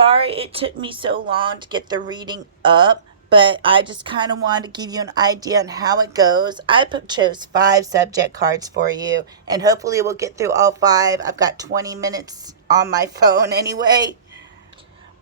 sorry it took me so long to get the reading up, but I just kind of wanted to give you an idea on how it goes. Chose 5 subject cards for you, and hopefully we'll get through all 5. I've got 20 minutes on my phone anyway.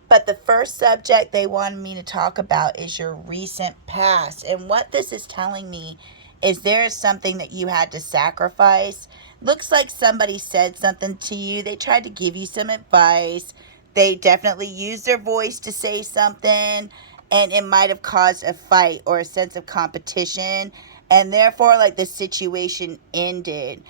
But the first subject they wanted me to talk about is your recent past. And what this is telling me is there is something that you had to sacrifice. Looks like somebody said something to you. They tried to give you some advice. They definitely used their voice to say something. And it might have caused a fight or a sense of competition. And therefore, like, the situation ended.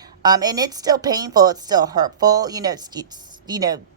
And it's still painful. It's still hurtful.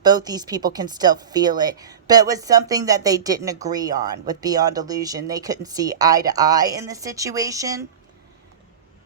Both these people can still feel it, but it was something that they didn't agree on with Beyond Illusion. They couldn't see eye to eye in the situation.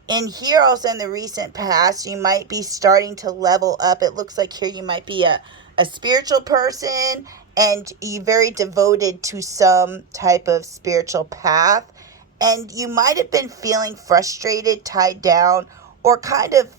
And here also in the recent past, you might be starting to level up. It looks like here you might be a spiritual person, and you're very devoted to some type of spiritual path. And you might have been feeling frustrated, tied down, or kind of,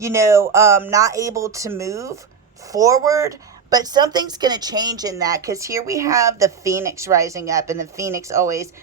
not able to move forward. But something's going to change in that, because here we have the phoenix rising up, and the phoenix always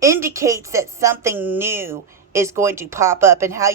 indicates that something new is going to pop up. And how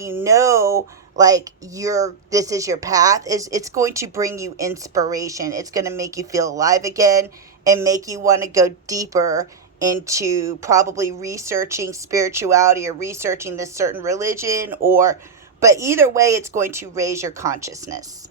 like this is your path, is it's going to bring you inspiration. It's going to make you feel alive again and make you want to go deeper into probably researching spirituality or researching this certain religion, but either way, it's going to raise your consciousness.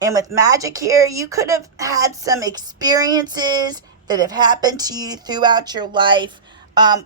And with magic here, you could have had some experiences that have happened to you throughout your life,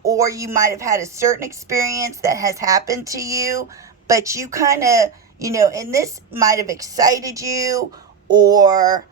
or you might have had a certain experience that has happened to you, but you kind of, and this might have excited you, or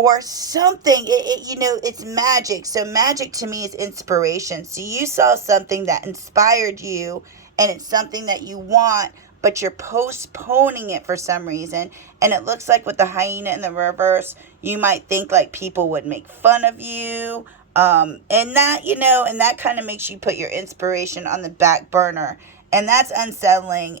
something. It's magic. So magic to me is inspiration. So you saw something that inspired you, and it's something that you want, but you're postponing it for some reason. And it looks like with the hyena in the reverse, you might think like people would make fun of you. And that kind of makes you put your inspiration on the back burner. And that's unsettling,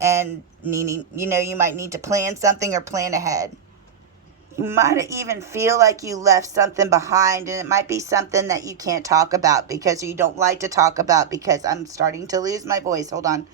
and needing, you might need to plan something or plan ahead. You might even feel like you left something behind, and it might be something that you can't talk about because you don't like to talk about, because I'm starting to lose my voice. Hold on.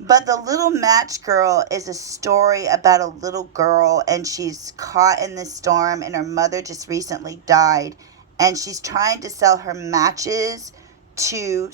But The Little Match Girl is a story about a little girl, and she's caught in this storm, and her mother just recently died, and she's trying to sell her matches to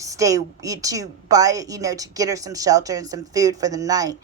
buy, to get her some shelter and some food for the night,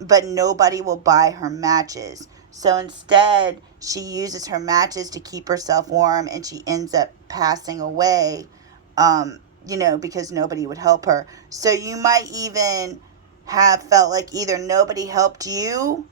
but nobody will buy her matches. So instead, she uses her matches to keep herself warm, and she ends up passing away, because nobody would help her. So you might even have felt like either nobody helped you,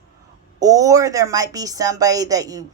or there might be somebody that you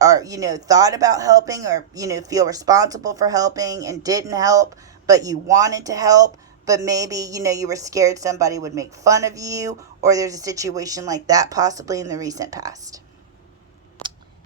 are, thought about helping, or, feel responsible for helping and didn't help, but you wanted to help, but maybe, you were scared somebody would make fun of you, or there's a situation like that possibly in the recent past.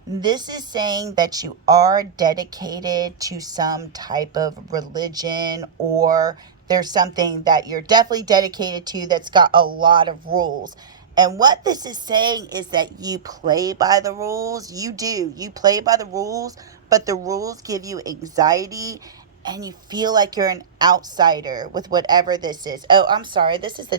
This is saying that you are dedicated to some type of religion, or there's something that you're definitely dedicated to that's got a lot of rules. And what this is saying is that you play by the rules. You do. You play by the rules, but the rules give you anxiety, and you feel like you're an outsider with whatever this is. Oh, I'm sorry. This is the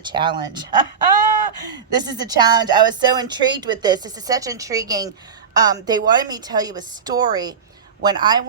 challenge. This is the challenge. I was so intrigued with this. This is such intriguing. They wanted me to tell you a story. When I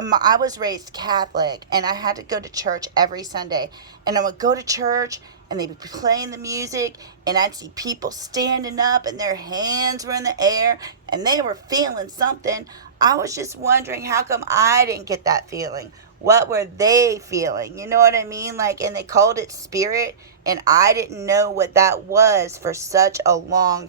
I was raised Catholic, and I had to go to church every Sunday. And I would go to church, and they'd be playing the music, and I'd see people standing up, and their hands were in the air, and they were feeling something. I was just wondering, how come I didn't get that feeling? What were they feeling? You know what I mean? And they called it spirit, and I didn't know what that was for such a long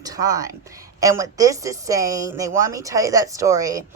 time. And what this is saying, they want me to tell you that story.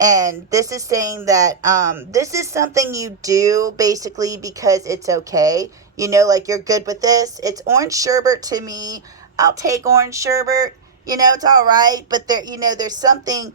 And this is saying that this is something you do basically because it's okay. You're good with this. It's orange sherbet to me. I'll take orange sherbet. It's all right. But there's something,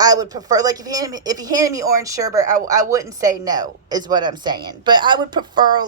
I would prefer. Like if you handed me orange sherbet, I wouldn't say no, is what I'm saying. But I would prefer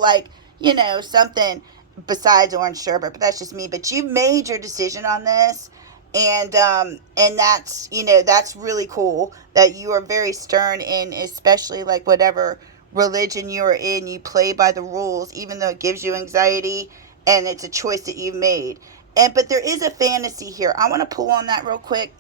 something besides orange sherbet. But that's just me. But you made your decision on this. And that's, that's really cool that you are very stern in, especially like whatever religion you are in, you play by the rules even though it gives you anxiety, and it's a choice that you've made. But there is a fantasy here. I want to pull on that real quick.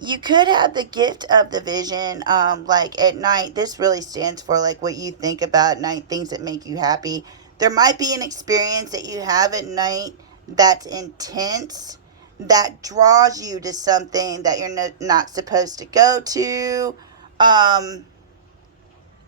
You could have the gift of the vision, like at night. This really stands for like what you think about at night, things that make you happy. There might be an experience that you have at night that's intense, that draws you to something that you're not supposed to go to.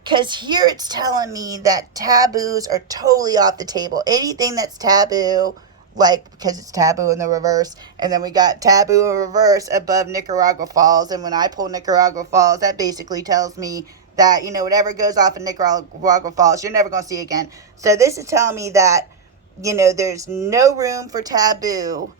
Because here it's telling me that taboos are totally off the table. Anything that's taboo, like, because it's taboo in the reverse, and then we got taboo in reverse above Nicaragua Falls. And when I pull Nicaragua Falls, that basically tells me that, whatever goes off in Nicaragua Falls, you're never going to see again. So this is telling me that, there's no room for taboo,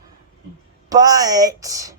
but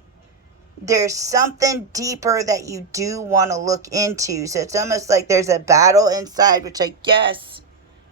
there's something deeper that you do want to look into. So it's almost like there's a battle inside, which I guess,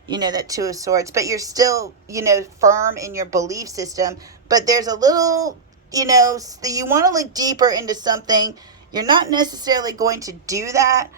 that Two of Swords, but you're still, firm in your belief system. But there's a little, you want to look deeper into something. You're not necessarily going to do that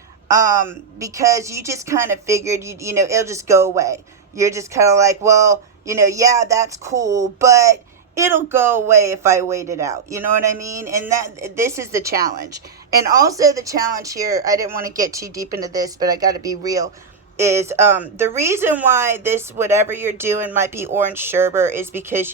because you just kind of figured, it'll just go away. You're just kind of like, well, yeah, that's cool, but it'll go away if I wait it out. You know what I mean? And this is the challenge. And also the challenge here, I didn't want to get too deep into this, but I got to be real, is the reason why this, whatever you're doing, might be orange sherbet is because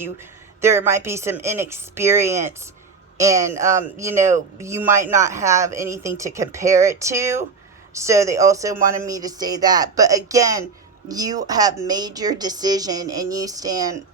there might be some inexperience, and you might not have anything to compare it to. So they also wanted me to say that. But again, you have made your decision, and you stand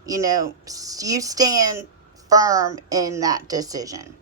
firm in that decision.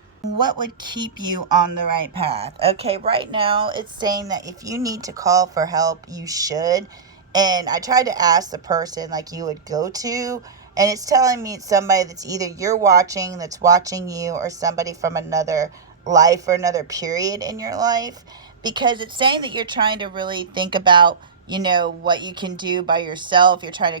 What would keep you on the right path? Okay, right now it's saying that if you need to call for help, you should. And I tried to ask the person like you would go to, and it's telling me it's somebody that's either that's watching you, or somebody from another life or another period in your life, because it's saying that you're trying to really think about, what you can do by yourself. You're trying to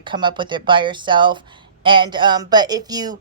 come up with it by yourself. And but if you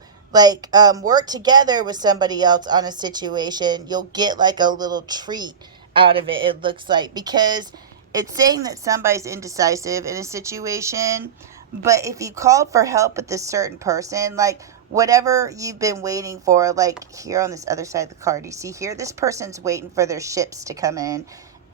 work together with somebody else on a situation, you'll get like a little treat out of it, it looks like, because it's saying that somebody's indecisive in a situation. But if you called for help with this certain person, like whatever you've been waiting for, like here on this other side of the card, you see here, this person's waiting for their ships to come in.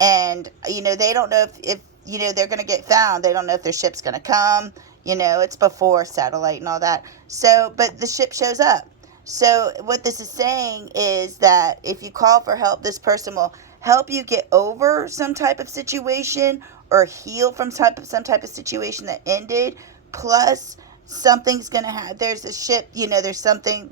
And, they don't know if they're going to get found. They don't know if their ship's going to come. It's before satellite and all that. So, but the ship shows up. So what this is saying is that if you call for help, this person will help you get over some type of situation, or heal from some type of situation that ended. Plus, something's going to happen. There's a ship, there's something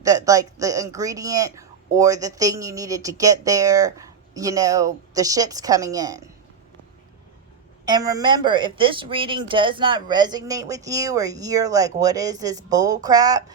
that, like the ingredient or the thing you needed to get there, the ship's coming in. And remember, if this reading does not resonate with you, or you're like, what is this bull crap?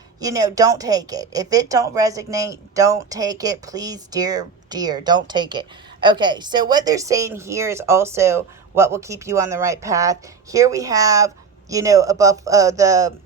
Don't take it. If it don't resonate, don't take it. Please, dear, don't take it. Okay, so what they're saying here is also what will keep you on the right path. Here we have, above the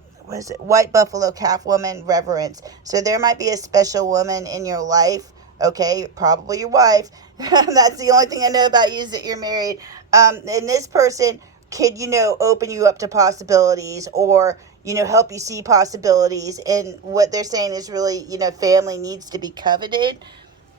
white buffalo calf woman reverence. So there might be a special woman in your life. Okay, probably your wife. That's the only thing I know about you, is that you're married. And this person could, open you up to possibilities, or, help you see possibilities. And what they're saying is really, family needs to be coveted.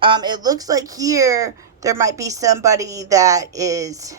It looks like here there might be somebody that is,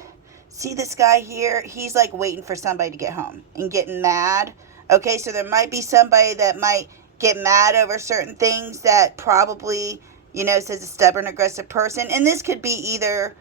see this guy here? He's like waiting for somebody to get home and getting mad. Okay, so there might be somebody that might get mad over certain things that probably, says a stubborn, aggressive person. And this could be either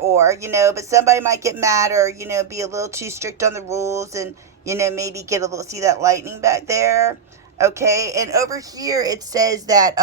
or, but somebody might get mad, or, be a little too strict on the rules, and, maybe get a little, see that lightning back there. Okay. And over here, it says that,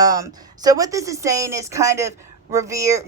so what this is saying is kind of revere,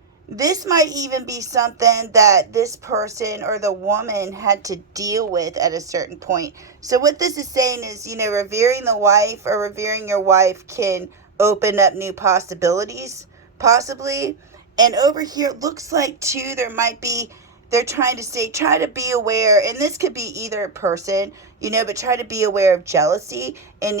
this might even be something that this person or the woman had to deal with at a certain point. So what this is saying is, revering the wife or revering your wife can open up new possibilities, possibly. And over here, it looks like, too, there might be, they're trying to say, try to be aware, and this could be either a person, but try to be aware of jealousy. And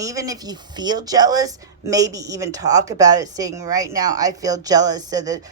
even if you feel jealous, maybe even talk about it, saying, right now I feel jealous, so that,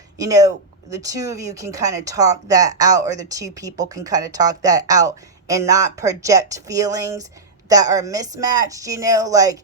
the two of you can kind of talk that out, or the two people can kind of talk that out and not project feelings that are mismatched, like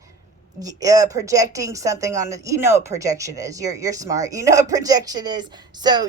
projecting something on the, what projection is. You're smart. What projection is. So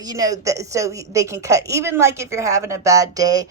so they can cut, even like if you're having a bad day,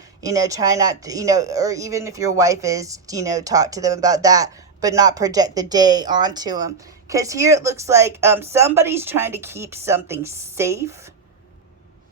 try not to, or even if your wife is, talk to them about that, but not project the day onto them. Because here it looks like somebody's trying to keep something safe.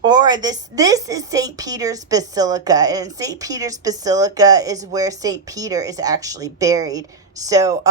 Or this is St. Peter's Basilica, and St. Peter's Basilica is where St. Peter is actually buried. So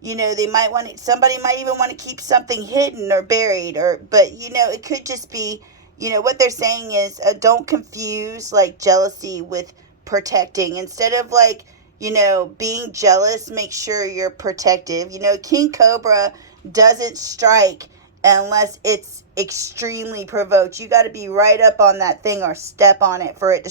they might somebody might even want to keep something hidden or buried, but it could just be, what they're saying is, don't confuse like jealousy with protecting. Instead of like, being jealous, make sure you're protective. King Cobra doesn't strike unless it's extremely provoked. You got to be right up on that thing or step on it for it to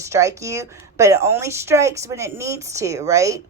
strike you, but it only strikes when it needs to, right?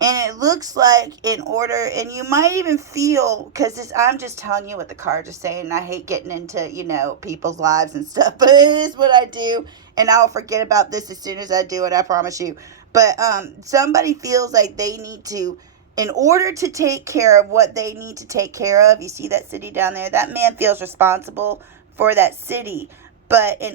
And it looks like in order, and you might even feel, because I'm just telling you what the cards are saying, and I hate getting into, people's lives and stuff, but it is what I do, and I'll forget about this as soon as I do it, I promise you. But somebody feels like they need to, in order to take care of what they need to take care of, you see that city down there? That man feels responsible for that city. But in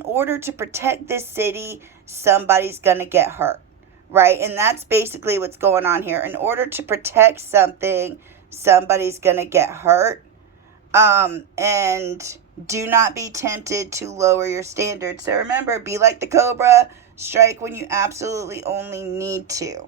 order to protect this city, somebody's going to get hurt, right? And that's basically what's going on here. In order to protect something, somebody's going to get hurt. And do not be tempted to lower your standards. So remember, be like the Cobra, strike when you absolutely only need to.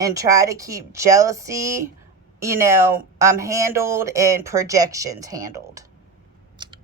And try to keep jealousy, handled, and projections handled.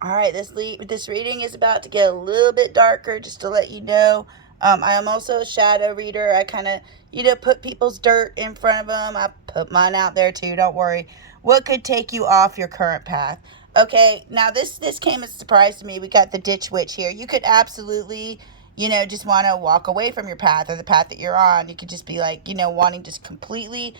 All right, this reading is about to get a little bit darker, just to let you know. I am also a shadow reader. I kind of, put people's dirt in front of them. I put mine out there too, don't worry. What could take you off your current path? Okay, now this came as a surprise to me. We got the Ditch Witch here. You could absolutely, just want to walk away from your path or the path that you're on. You could just be like, wanting to just completely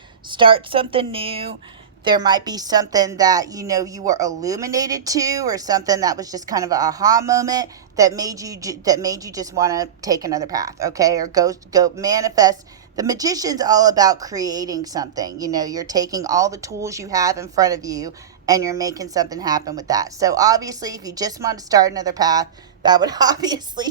start something new. There might be something that, you were illuminated to, or something that was just kind of an aha moment that made you just want to take another path, okay? Or go manifest. The Magician's all about creating something. You're taking all the tools you have in front of you and you're making something happen with that. So obviously, if you just want to start another path, that would obviously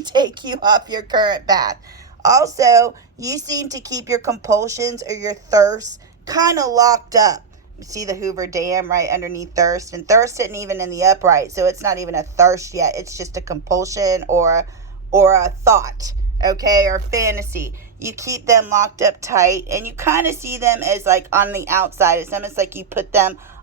take you off your current path. Also, you seem to keep your compulsions or your thirsts kind of locked up. You see the Hoover Dam right underneath thirst, and thirst isn't even in the upright, so it's not even a thirst yet. It's just a compulsion or a thought, okay, or fantasy. You keep them locked up tight, and you kind of see them as like on the outside. It's almost like you put them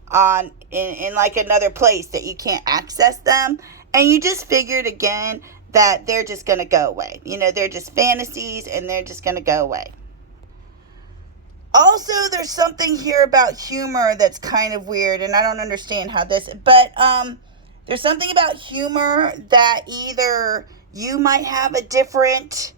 on in like another place that you can't access them, and you just figured again that they're just going to go away. They're just fantasies, and they're just going to go away. Also, there's something here about humor that's kind of weird, and I don't understand how this, but there's something about humor that either you might have a different,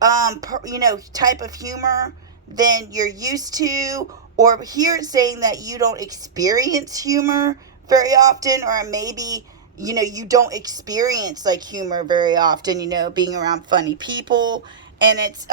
type of humor than you're used to, or here it's saying that you don't experience humor very often, or maybe, you don't experience like humor very often, being around funny people, and it's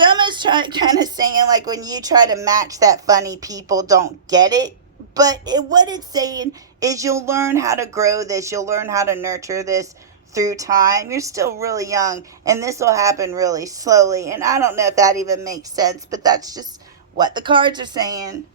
almost kind of saying like when you try to match that, funny people don't get it. But what it's saying is you'll learn how to grow this. You'll learn how to nurture this through time. You're still really young, and this will happen really slowly. And I don't know if that even makes sense, but that's just what the cards are saying.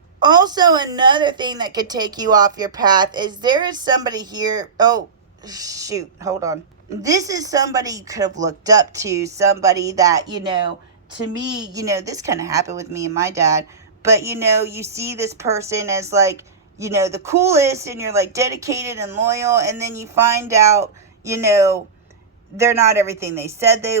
Also, another thing that could take you off your path is there is somebody here. Oh, shoot. Hold on. This is somebody you could have looked up to, somebody that, to me, this kind of happened with me and my dad, but, you see this person as like, the coolest, and you're like dedicated and loyal, and then you find out, they're not everything they said they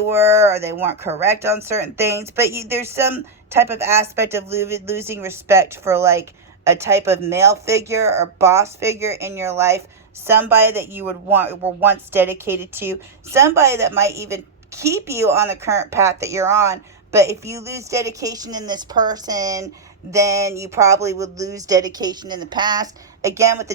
were, or they weren't correct on certain things, but there's some type of aspect of losing respect for like a type of male figure or boss figure in your life somebody that you were once dedicated to, somebody that might even keep you on the current path that you're on. But if you lose dedication in this person, then you probably would lose dedication in the past. Again, with the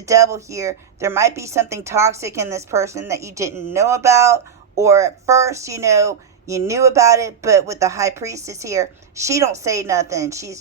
devil here, there might be something toxic in this person that you didn't know about, or at first, you knew about it, but with the high priestess here, she don't say nothing. She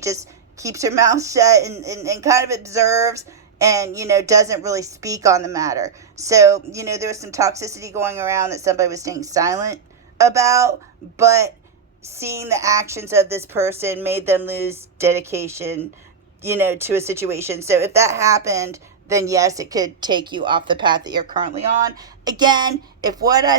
just keeps her mouth shut and kind of observes and, doesn't really speak on the matter. So, there was some toxicity going around that somebody was staying silent about, but seeing the actions of this person made them lose dedication, to a situation. So if that happened, then yes, it could take you off the path that you're currently on. Again, if what I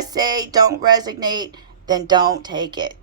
say don't resonate, then don't take it.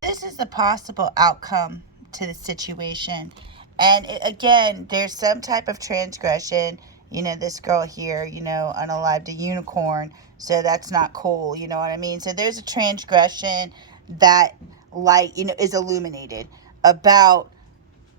This is a possible outcome to the situation. And again, there's some type of transgression. This girl here, unalived a unicorn. So that's not cool. You know what I mean? So there's a transgression that is illuminated about,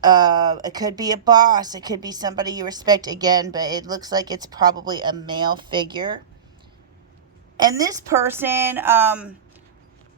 it could be a boss, it could be somebody you respect again, but it looks like it's probably a male figure. And this person,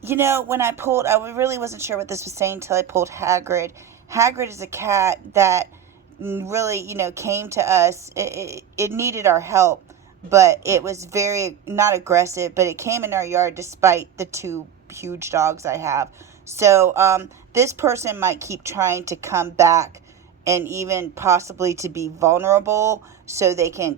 when I pulled, I really wasn't sure what this was saying until I pulled Hagrid. Hagrid is a cat that really, came to us. It needed our help, but it was very, not aggressive, but it came in our yard despite the 2 huge dogs I have. So this person might keep trying to come back and even possibly to be vulnerable so they can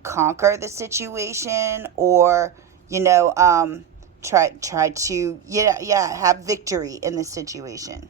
conquer the situation, or, try to, have victory in the situation.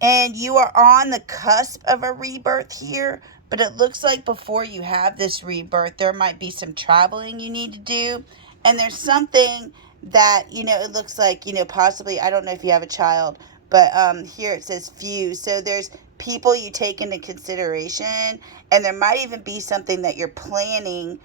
And you are on the cusp of a rebirth here, but it looks like before you have this rebirth, there might be some traveling you need to do. And there's something that, it looks like, possibly, I don't know if you have a child, but here it says few. So there's people you take into consideration, and there might even be something that you're planning,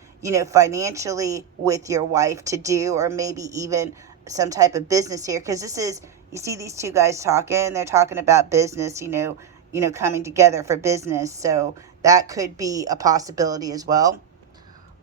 financially with your wife to do, or maybe even some type of business here. Because this is, you see these 2 guys talking, they're talking about business, coming together for business. So that could be a possibility as well.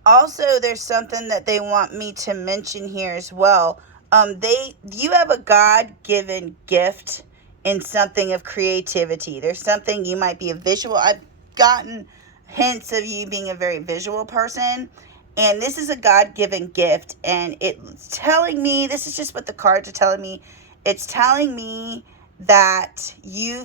Also, there's something that they want me to mention here as well. You have a God-given gift in something of creativity. There's something, you might be a visual. I've gotten hints of you being a very visual person. And this is a God-given gift. And it's telling me, this is just what the cards are telling me. It's telling me that you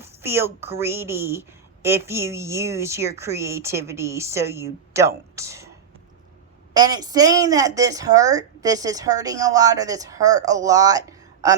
feel greedy if you use your creativity, so you don't. And it's saying that this is hurting a lot, or this hurt a lot,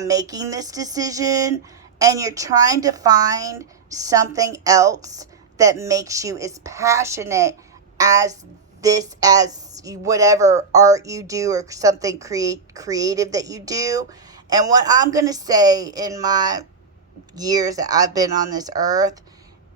making this decision. And you're trying to find something else that makes you as passionate as whatever art you do, or something creative that you do. And what I'm going to say, in my years that I've been on this earth,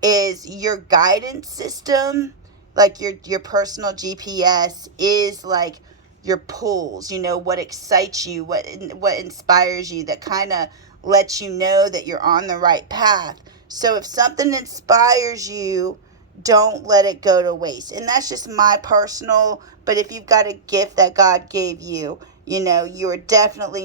is your guidance system, like your personal GPS, is like your pulls, what excites you, what inspires you, that kind of lets you know that you're on the right path. So if something inspires you, don't let it go to waste. And that's just my personal, but if you've got a gift that God gave you, you're definitely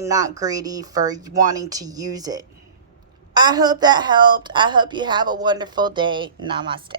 not greedy for wanting to use it. I hope that helped. I hope you have a wonderful day. Namaste.